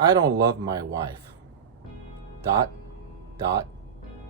I don't love my wife. Dot, dot,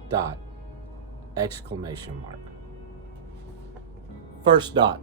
dot, exclamation mark. First dot.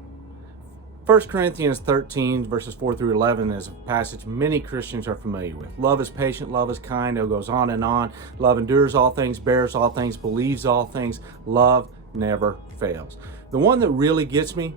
1 Corinthians 13, verses 4 through 11 is a passage many Christians are familiar with. Love is patient, love is kind, it goes on and on. Love endures all things, bears all things, believes all things. Love never fails. The one that really gets me,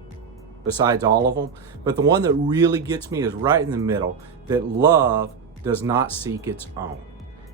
besides all of them, but the one that really gets me is right in the middle, that love does not seek its own.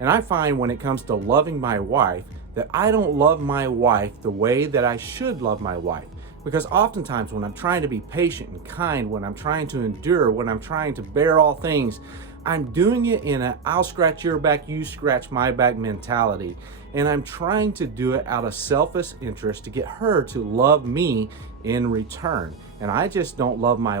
And I find when it comes to loving my wife, that I don't love my wife the way that I should love my wife. Because oftentimes when I'm trying to be patient and kind, when I'm trying to endure, when I'm trying to bear all things, I'm doing it in a I'll scratch your back, you scratch my back mentality. And I'm trying to do it out of selfish interest to get her to love me in return. And I just don't love my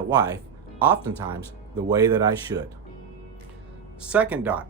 wife, oftentimes, the way that I should. Second dot.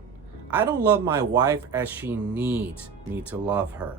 I don't love my wife as she needs me to love her.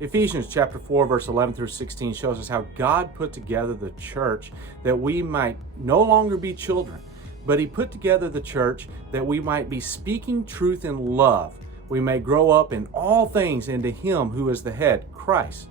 Ephesians chapter 4, verse 11 through 16 shows us how God put together the church that we might no longer be children, but He put together the church that we might be speaking truth in love. We may grow up in all things into Him who is the head, Christ.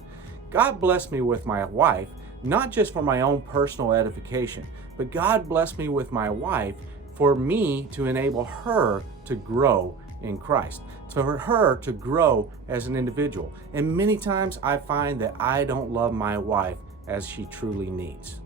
God blessed me with my wife, not just for my own personal edification, but God blessed me with my wife for me to enable her to grow in Christ, for her to grow as an individual. And many times I find that I don't love my wife as she truly needs.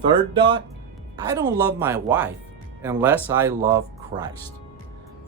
Third dot, I don't love my wife unless I love Christ.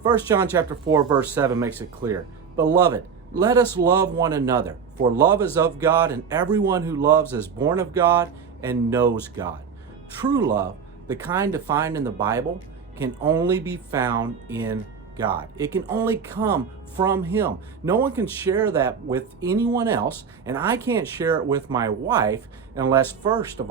1 John chapter 4, verse 7 makes it clear. Beloved, let us love one another, for love is of God, and everyone who loves is born of God and knows God. True love, the kind defined in the Bible, can only be found in God. It can only come from Him. No one can share that with anyone else, and I can't share it with my wife unless, first of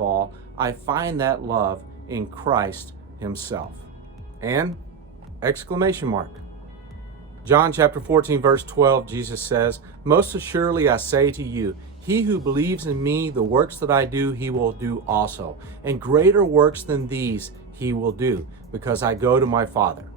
all, I find that love in Christ Himself. And exclamation mark. John chapter 14, verse 12, Jesus says, Most assuredly I say to you, he who believes in me, the works that I do, he will do also. And greater works than these he will do, because I go to my Father.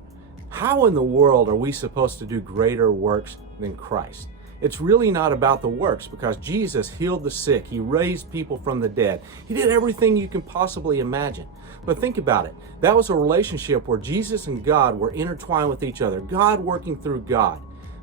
How in the world are we supposed to do greater works than Christ? It's really not about the works, because Jesus healed the sick. He raised people from the dead. He did everything you can possibly imagine. But think about it. That was a relationship where Jesus and God were intertwined with each other, God working through God.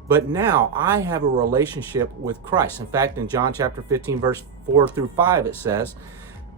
But now I have a relationship with Christ. In fact, in John chapter 15, verse 4 through 5, it says,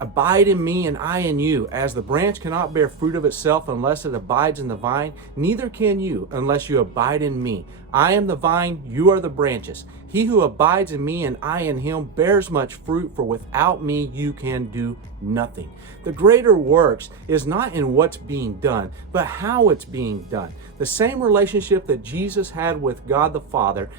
Abide in me and I in you. As the branch cannot bear fruit of itself unless it abides in the vine, neither can you unless you abide in me. I am the vine, you are the branches. He who abides in me and I in him bears much fruit, for without me you can do nothing. The greater works is not in what's being done, but how it's being done. The same relationship that Jesus had with God the Father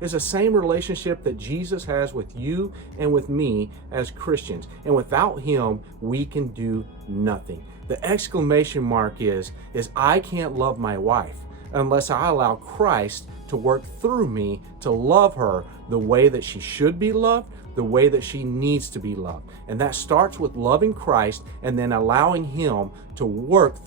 is the same relationship that Jesus has with you and with me as Christians. And without Him, we can do nothing. The exclamation mark is I can't love my wife unless I allow Christ to work through me to love her the way that she should be loved, the way that she needs to be loved. And that starts with loving Christ and then allowing Him to work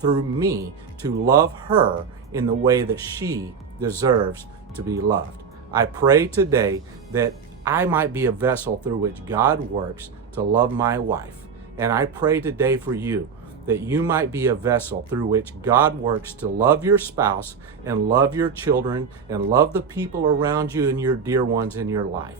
through me to love her in the way that she deserves to be loved. I pray today that I might be a vessel through which God works to love my wife. And I pray today for you that you might be a vessel through which God works to love your spouse and love your children and love the people around you and your dear ones in your life.